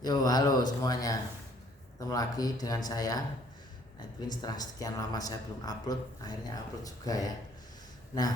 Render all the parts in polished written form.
Yo, halo semuanya. Ketemu lagi dengan saya, Edwin. Setelah sekian lama saya belum upload, akhirnya upload juga ya. Nah,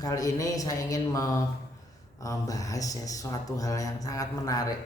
kali ini saya ingin membahas ya sesuatu hal yang sangat menarik.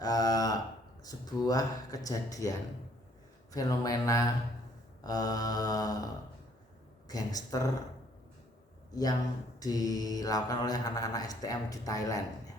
Eh, Sebuah kejadian, fenomena eh, gangster yang dilakukan oleh anak-anak STM di Thailand ya,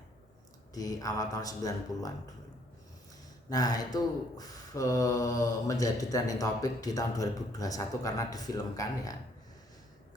di awal tahun 90-an dulu. Nah, itu menjadi trending topik di tahun 2021 karena difilmkan ya.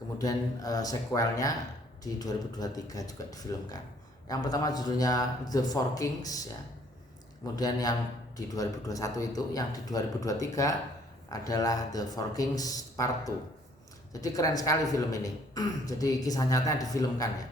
Kemudian sequelnya di 2023 juga difilmkan. Yang pertama judulnya The Four Kings ya. Kemudian yang di 2021 itu, yang di 2023 adalah The Four Kings Part 2. Jadi keren sekali film ini. Jadi kisah nyata yang difilmkan ya.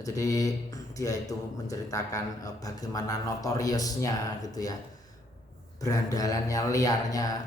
Jadi dia itu menceritakan bagaimana notoriousnya gitu ya, berandalannya, liarnya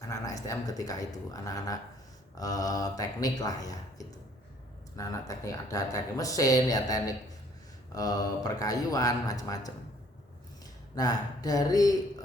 anak-anak STM ketika itu, anak-anak teknik lah ya gitu. Anak-anak teknik, ada teknik mesin ya, teknik perkayuan, macam-macam. Nah, dari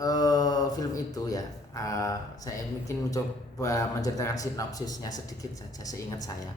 film itu ya, saya mungkin mencoba menceritakan sinopsisnya sedikit saja seingat saya.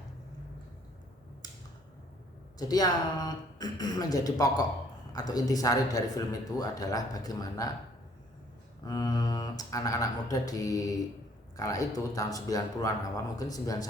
Jadi yang menjadi pokok atau intisari dari film itu adalah bagaimana anak-anak muda di kala itu tahun 90-an awal, mungkin 91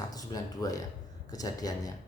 92 ya kejadiannya.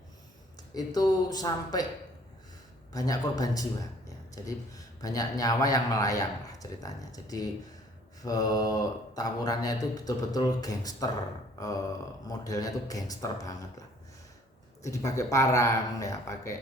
Itu sampai banyak korban jiwa ya. Jadi banyak nyawa yang melayang lah ceritanya. Jadi tawurannya itu betul-betul gangster, modelnya itu gangster banget lah. Jadi pakai parang ya, pakai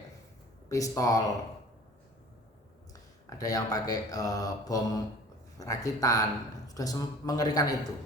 pistol, ada yang pakai bom rakitan, sudah mengerikan itu.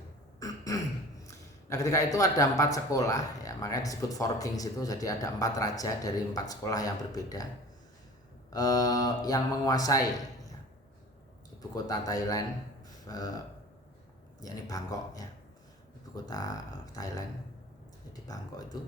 Nah, ketika itu ada 4 sekolah ya, makanya disebut Four Kings itu. Jadi ada 4 raja dari 4 sekolah yang berbeda yang menguasai ya, ibu kota Thailand, yakni Bangkok ya, ibu kota Thailand. Jadi Bangkok itu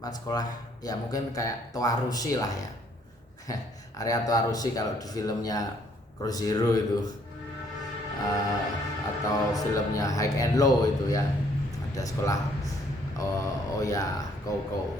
4 sekolah ya, mungkin kayak Toa Rusi lah ya. Area Toa Rusi kalau di filmnya Cross Zero itu, atau filmnya High and Low itu ya, ada sekolah Oya Koukou.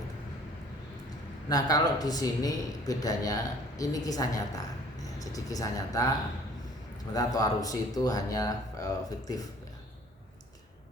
Nah, kalau di sini bedanya, ini kisah nyata ya. Jadi kisah nyata, sementara Toa Rusi itu hanya fiktif ya.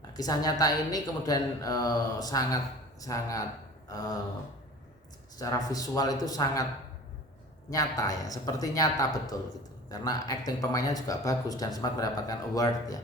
Nah, kisah nyata ini kemudian sangat secara visual itu sangat nyata ya, seperti nyata betul gitu. Karena acting pemainnya juga bagus dan sempat mendapatkan award ya.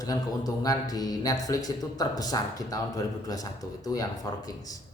Dengan keuntungan di Netflix itu terbesar di tahun 2021 itu yang Four Kings.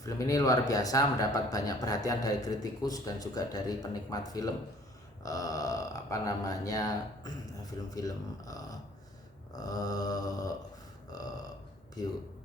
Film ini luar biasa, mendapat banyak perhatian dari kritikus dan juga dari penikmat film, film-film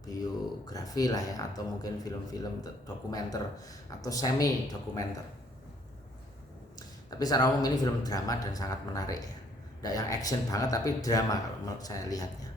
biografi lah ya, atau mungkin film-film dokumenter atau semi dokumenter. Tapi secara umum ini film drama dan sangat menarik ya. Nggak yang action banget tapi drama kalau menurut saya lihatnya.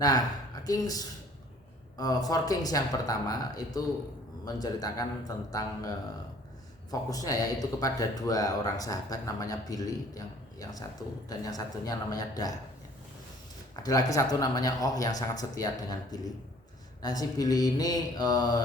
Nah, Four Kings yang pertama itu menceritakan tentang fokusnya ya itu kepada 2 orang sahabat, namanya Billy yang satu, dan yang satunya namanya Da. Ada lagi satu namanya Oh yang sangat setia dengan Billy. Nah, si Billy ini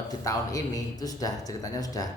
di tahun ini itu ceritanya sudah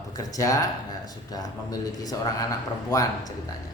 bekerja, sudah memiliki seorang anak perempuan ceritanya.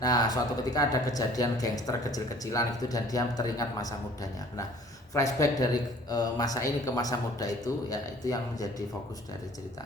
Nah, suatu ketika ada kejadian gangster kecil-kecilan itu dan dia teringat masa mudanya. Nah, flashback dari masa ini ke masa muda itu ya, itu yang menjadi fokus dari cerita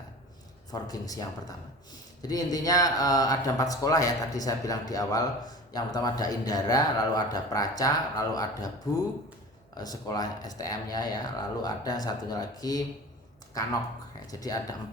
Four Kings yang pertama. Jadi intinya ada 4 sekolah ya, tadi saya bilang di awal. Yang pertama ada Indara, lalu ada Praca, lalu ada Bu, sekolah STM-nya ya, lalu ada satunya lagi Kanok ya. Jadi ada 4.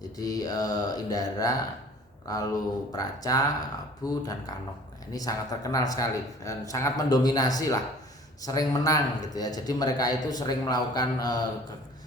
Jadi Indara, lalu Praca, Bu, dan Kanok. Nah, ini sangat terkenal sekali dan sangat mendominasi lah, sering menang gitu ya. Jadi mereka itu sering melakukan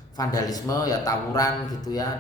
vandalisme ya, tawuran gitu ya,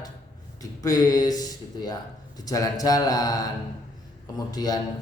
di bis gitu ya, di jalan-jalan, kemudian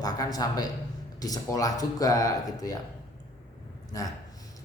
bahkan sampai di sekolah juga gitu ya. Nah,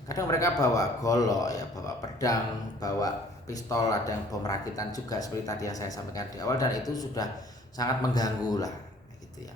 kadang mereka bawa golok ya, bawa pedang, bawa pistol, ada yang bom rakitan juga seperti tadi yang saya sampaikan di awal, dan itu sudah sangat mengganggu lah gitu ya.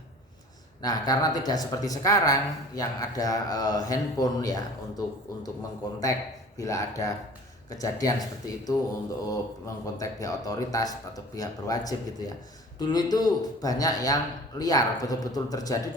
Nah, karena tidak seperti sekarang yang ada handphone ya untuk mengkontak bila ada kejadian seperti itu, untuk mengkontak pihak otoritas atau pihak berwajib gitu ya. Dulu itu banyak yang liar, betul-betul terjadi,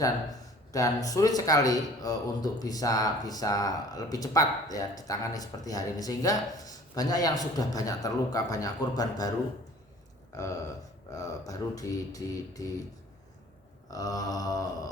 dan sulit sekali untuk bisa lebih cepat ya ditangani seperti hari ini, sehingga banyak yang sudah banyak terluka, banyak korban baru di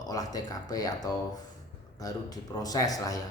olah TKP atau baru diproses lah ya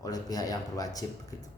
oleh pihak yang berwajib begitu.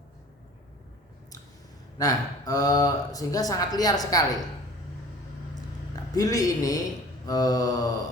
Nah, sehingga sangat liar sekali. Nah, Billy ini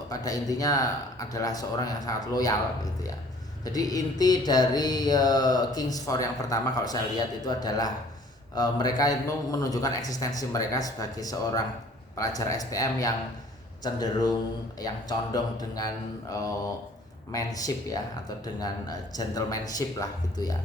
pada intinya adalah seorang yang sangat loyal gitu ya. Jadi inti dari Kingsford yang pertama kalau saya lihat itu adalah mereka itu menunjukkan eksistensi mereka sebagai seorang pelajar STM yang cenderung, yang condong dengan manship ya, atau dengan gentlemanship lah gitu ya.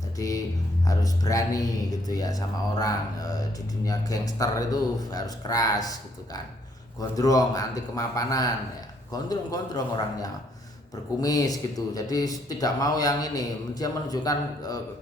Jadi harus berani gitu ya sama orang, di dunia gangster itu harus keras gitu kan, gondrong, anti kemapanan ya, gondrong orangnya, berkumis gitu. Jadi tidak mau yang ini, dia menunjukkan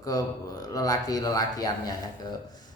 ke lelaki-lelakiannya ya,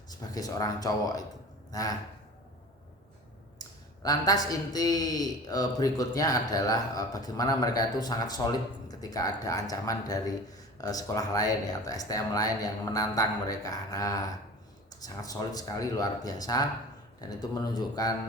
sebagai seorang cowok itu. Nah, lantas inti berikutnya adalah bagaimana mereka itu sangat solid ketika ada ancaman dari sekolah lain ya, atau STM lain yang menantang mereka. Nah, sangat solid sekali, luar biasa, dan itu menunjukkan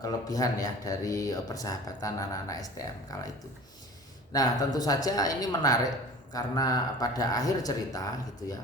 kelebihan ya dari persahabatan anak-anak STM kala itu. Nah, tentu saja ini menarik karena pada akhir cerita gitu ya,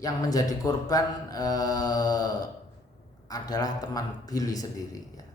yang menjadi korban adalah teman Billy sendiri ya,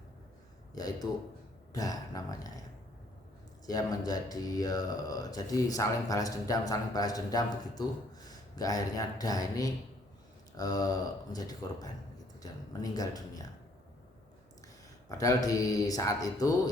yaitu Da namanya ya. Dia menjadi jadi saling balas dendam begitu, hingga akhirnya Da ini menjadi korban gitu dan meninggal dunia. Padahal di saat itu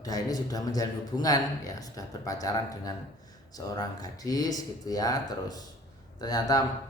Da ini sudah menjalin hubungan ya, sudah berpacaran dengan seorang gadis gitu ya, terus ternyata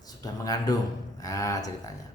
sudah mengandung. Nah, ceritanya.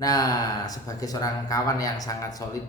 Nah, sebagai seorang kawan yang sangat solid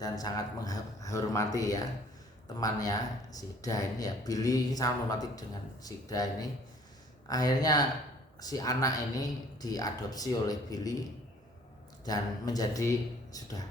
dan sangat menghormati ya temannya si Da ini ya, Billy sangat menghormati dengan si Da ini. Akhirnya si anak ini diadopsi oleh Billy dan sudah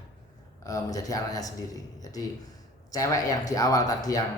menjadi anaknya sendiri. Jadi cewek yang di awal tadi yang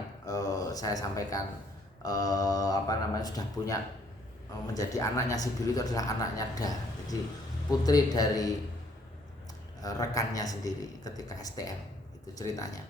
saya sampaikan sudah punya menjadi anaknya si Billy, itu adalah anaknya Da. Jadi putri dari rekannya sendiri ketika STM, itu ceritanya.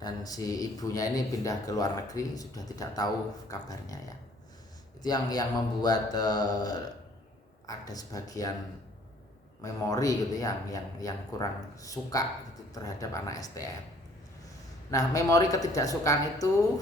Dan si ibunya ini pindah ke luar negeri, sudah tidak tahu kabarnya ya. Itu yang membuat ada sebagian memori gitu ya, yang kurang suka gitu terhadap anak STM. Nah, memori ketidaksukaan itu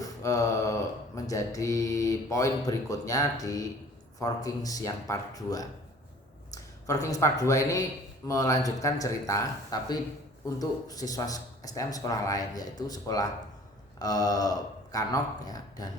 menjadi poin berikutnya di Four Kings yang part 2. Four Kings part 2 ini melanjutkan cerita, tapi untuk siswa STM sekolah lain, yaitu sekolah Kanok ya, dan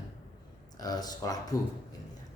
sekolah Bu ini ya.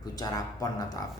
Bu Carapon atau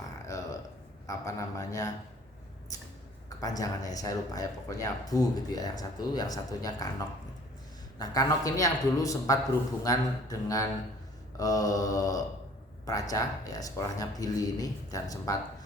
kepanjangannya saya lupa ya, pokoknya Bu gitu ya, yang satunya Kanok. Nah, Kanok ini yang dulu sempat berhubungan dengan Praca ya, sekolahnya Billy ini, dan sempat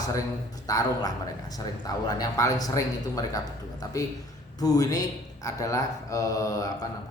sering bertarung lah mereka, sering tawuran. Yang paling sering itu mereka berdua. Tapi Bu ini adalah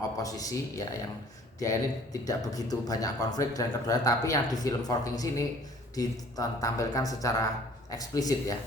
oposisi ya, yang dia ini tidak begitu banyak konflik dan kedua, tapi yang di film Four Kings ini ditampilkan secara eksplisit ya,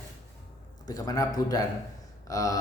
bagaimana Bu dan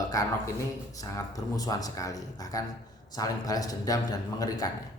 Kanok ini sangat bermusuhan sekali, bahkan saling balas dendam dan mengerikan ya.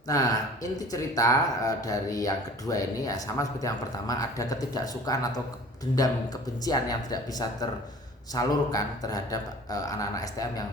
Nah, inti cerita dari yang kedua ini ya sama seperti yang pertama, ada ketidaksukaan atau dendam, kebencian yang tidak bisa tersalurkan terhadap anak-anak STM yang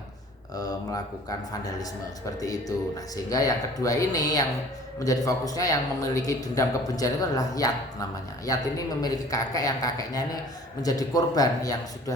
melakukan vandalisme seperti itu. Nah, sehingga yang kedua ini yang menjadi fokusnya, yang memiliki dendam kebencian itu adalah Yat namanya. Yat ini memiliki kakek, yang kakeknya ini menjadi korban yang sudah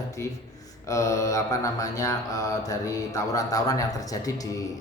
dari tawuran-tawuran yang terjadi di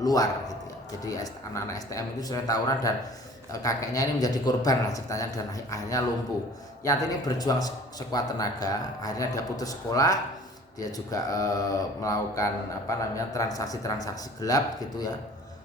luar gitu ya. Jadi anak-anak STM itu sering tawuran dan kakeknya ini menjadi korban lah ceritanya dan akhirnya lumpuh. Yat ini berjuang sekuat tenaga, akhirnya dia putus sekolah, dia juga melakukan transaksi-transaksi gelap gitu ya.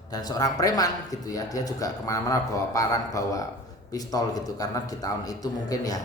Dan seorang preman gitu ya, dia juga kemana-mana bawa parang, bawa pistol gitu karena di tahun itu mungkin ya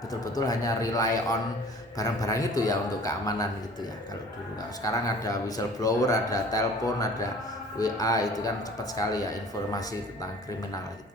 betul-betul hanya rely on barang-barang itu ya untuk keamanan gitu ya. Kalau dulu, nah, sekarang ada whistleblower, ada telepon, ada WA, itu kan cepat sekali ya informasi tentang kriminal gitu.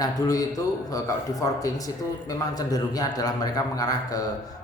Nah dulu itu kalau di Four Kings itu memang cenderungnya adalah mereka mengarah ke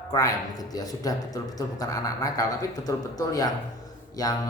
crime gitu ya, sudah betul-betul bukan anak nakal tapi betul-betul yang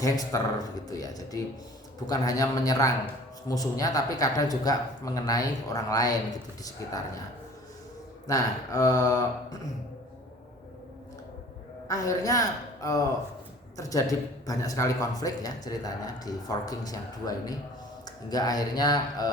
gangster gitu ya. Jadi bukan hanya menyerang musuhnya tapi kadang juga mengenai orang lain gitu di sekitarnya. Nah akhirnya terjadi banyak sekali konflik ya ceritanya di Four Kings yang dua ini, hingga akhirnya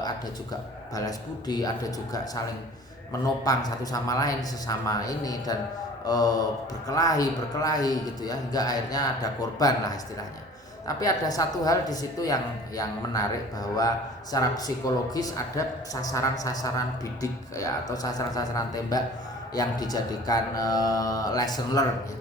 ada juga balas budi, ada juga saling menopang satu sama lain sesama ini dan berkelahi gitu ya, hingga akhirnya ada korban lah istilahnya. Tapi ada satu hal di situ yang menarik, bahwa secara psikologis ada sasaran-sasaran bidik ya, atau sasaran-sasaran tembak yang dijadikan lesson learn ya,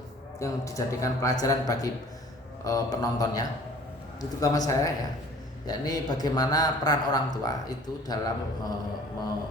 yang dijadikan pelajaran bagi penontonnya. Itu sama saya ya, yakni bagaimana peran orang tua itu dalam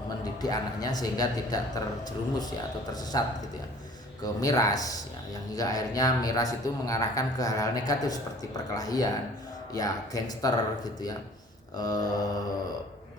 mendidik anaknya sehingga tidak terjerumus ya atau tersesat gitu ya ke miras ya, yang hingga akhirnya miras itu mengarahkan ke hal-hal negatif seperti perkelahian ya, gangster gitu ya,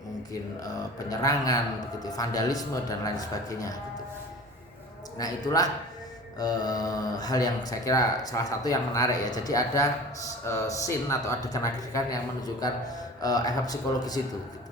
mungkin penyerangan begitu, vandalisme dan lain sebagainya gitu. Nah itulah hal yang saya kira salah satu yang menarik ya. Jadi ada scene atau adegan-adegan yang menunjukkan efek psikologis itu gitu.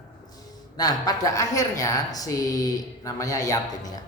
Nah pada akhirnya si namanya Yat ini ya,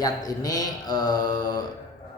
Yat ini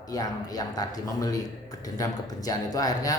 yang tadi memilih dendam kebencian itu akhirnya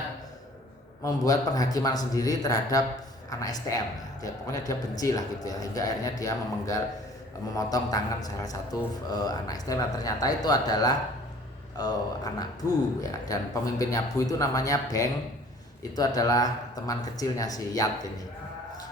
membuat penghakiman sendiri terhadap anak STM. Pokoknya dia benci lah gitu ya, hingga akhirnya dia memotong tangan salah satu anak STM. Dan ternyata itu adalah anak Bu ya, dan pemimpinnya Bu itu namanya Beng, itu adalah teman kecilnya si Yat ini.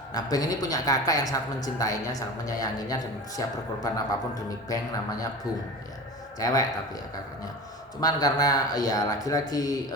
Nah Beng ini punya kakak yang sangat mencintainya, sangat menyayanginya dan siap berkorban apapun demi Beng, namanya Bung ya. Cewek tapi ya kakaknya. Cuman karena ya lagi-lagi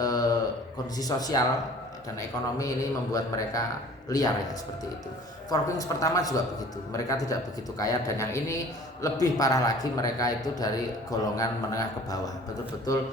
kondisi sosial dan ekonomi ini membuat mereka liar ya seperti itu. Four Kings pertama juga begitu, mereka tidak begitu kaya, dan yang ini lebih parah lagi, mereka itu dari golongan menengah ke bawah, betul-betul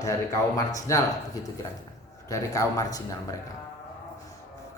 dari kaum marginal begitu kira-kira, dari kaum marginal mereka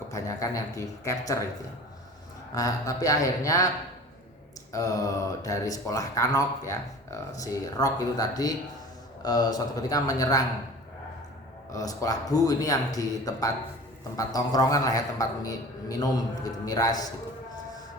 kebanyakan yang di capture itu ya. Nah, tapi akhirnya dari sekolah Kanok ya, si Rock itu tadi suatu ketika menyerang sekolah Bu ini yang di tempat tongkrongan lah ya, tempat minum gitu, miras gitu.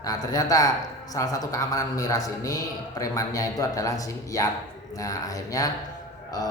Nah ternyata salah satu keamanan miras ini premannya itu adalah si Yat. Nah akhirnya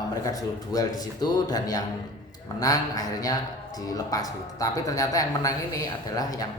mereka disuruh duel di situ dan yang menang akhirnya dilepas gitu. Tapi ternyata yang menang ini adalah yang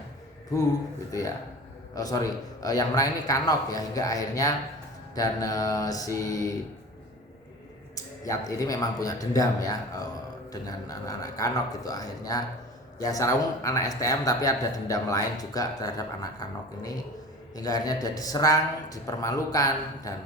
Bu gitu ya. Yang menang ini Kanok ya, hingga akhirnya dan si Yat ini memang punya dendam ya dengan anak-anak Kanok gitu. Akhirnya ya secara umum anak STM tapi ada dendam lain juga terhadap anak Kanok ini, hingga akhirnya dia diserang, dipermalukan dan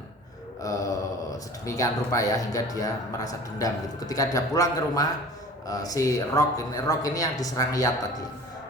sedemikian rupa ya, hingga dia merasa dendam gitu. Ketika dia pulang ke rumah, si Rock ini yang diserang Yat tadi,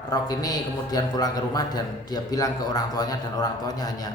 Rock ini kemudian pulang ke rumah dan dia bilang ke orang tuanya, dan orang tuanya hanya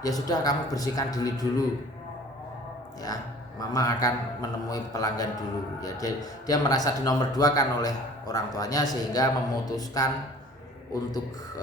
ya sudah, kamu bersihkan diri dulu ya, mama akan menemui pelanggan dulu ya. Dia merasa dinomor dua kan oleh orang tuanya, sehingga memutuskan untuk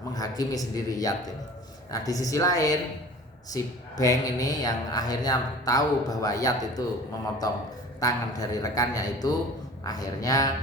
menghakimi sendiri Yat ini. Nah di sisi lain si Beng ini yang akhirnya tahu bahwa Yat itu memotong tangan dari rekannya itu, akhirnya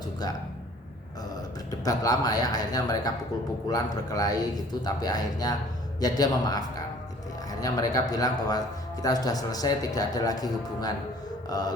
juga berdebat lama ya. Akhirnya mereka pukul-pukulan, berkelahi gitu, tapi akhirnya ya dia memaafkan gitu ya. Akhirnya mereka bilang bahwa kita sudah selesai, tidak ada lagi hubungan,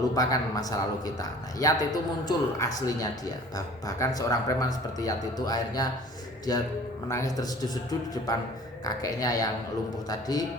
lupakan masa lalu kita. Nah Yat itu muncul aslinya dia, bahkan seorang preman seperti Yat itu akhirnya dia menangis terseduh-seduh di depan kakeknya yang lumpuh tadi.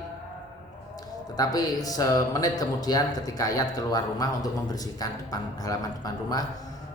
Tetapi semenit kemudian ketika Yat keluar rumah untuk membersihkan halaman depan rumah,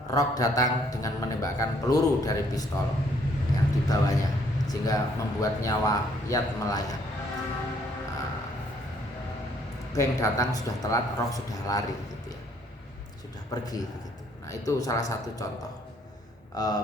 Rock datang dengan menembakkan peluru dari pistol yang dibawanya sehingga membuat nyawa Yat melayang. Beng datang sudah telat, Rock sudah lari gitu ya, sudah pergi begitu. Nah itu salah satu contoh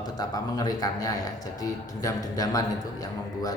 betapa mengerikannya ya. Jadi dendam-dendaman itu yang membuat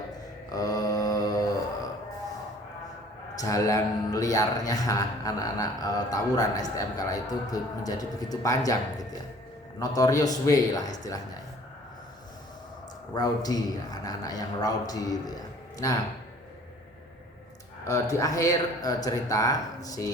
jalan liarnya anak-anak tawuran STM kala itu menjadi begitu panjang gitu ya. Notorious way lah istilahnya ya. Rowdy, anak-anak yang rowdy gitu ya. Nah di akhir cerita si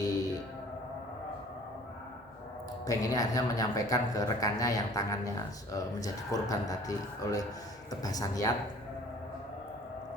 Beng ini akhirnya menyampaikan ke rekannya yang tangannya menjadi korban tadi oleh tebasan Yat.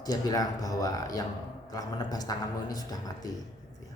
Dia bilang bahwa yang telah menebas tanganmu ini sudah mati gitu ya.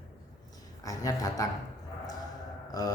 Akhirnya datang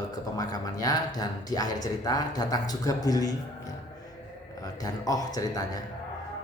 ke pemakamannya, dan di akhir cerita datang juga Billy ya. Dan ceritanya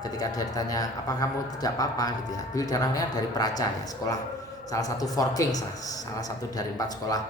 ketika dia ditanya apa kamu tidak apa-apa gitu ya. Billy darahnya dari Praca ya, sekolah salah satu Four Kings lah, salah satu dari 4 sekolah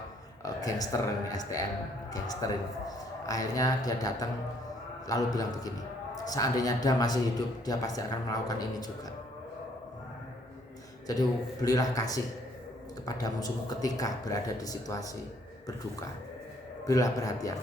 gangster ini, STM gangster ini. Akhirnya dia datang lalu bilang begini, seandainya dia masih hidup dia pasti akan melakukan ini juga. Jadi berilah kasih kepada musuhmu ketika berada di situasi berduka. Berilah perhatian.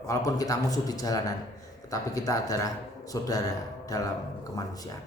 Walaupun kita musuh di jalanan, tetapi kita adalah saudara dalam kemanusiaan.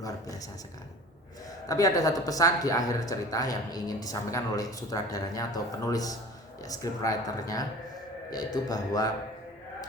Luar biasa sekali. Tapi ada satu pesan di akhir cerita yang ingin disampaikan oleh sutradaranya atau penulis ya, scriptwriternya, yaitu bahwa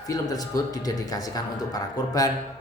film tersebut didedikasikan untuk para korban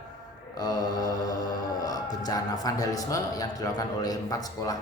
bencana vandalisme yang dilakukan oleh 4 sekolah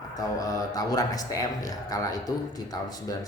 atau tawuran STM ya kala itu di tahun 91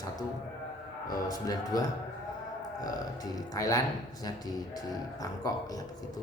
92 di Thailand, misalnya di Bangkok ya begitu,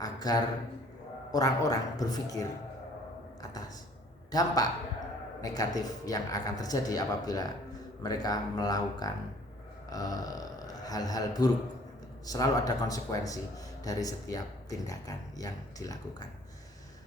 agar orang-orang berpikir atas dampak negatif yang akan terjadi apabila mereka melakukan hal-hal buruk. Selalu ada konsekuensi dari setiap tindakan yang dilakukan.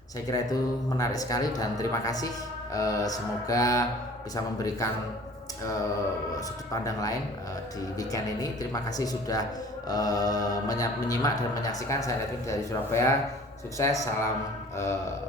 Saya kira itu menarik sekali dan terima kasih. Semoga bisa memberikan sudut pandang lain di weekend ini. Terima kasih sudah menyimak dan menyaksikan. Saya Edwin dari Surabaya. Sukses, salam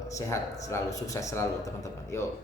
sehat selalu, sukses selalu teman-teman. Yuk,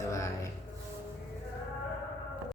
bye.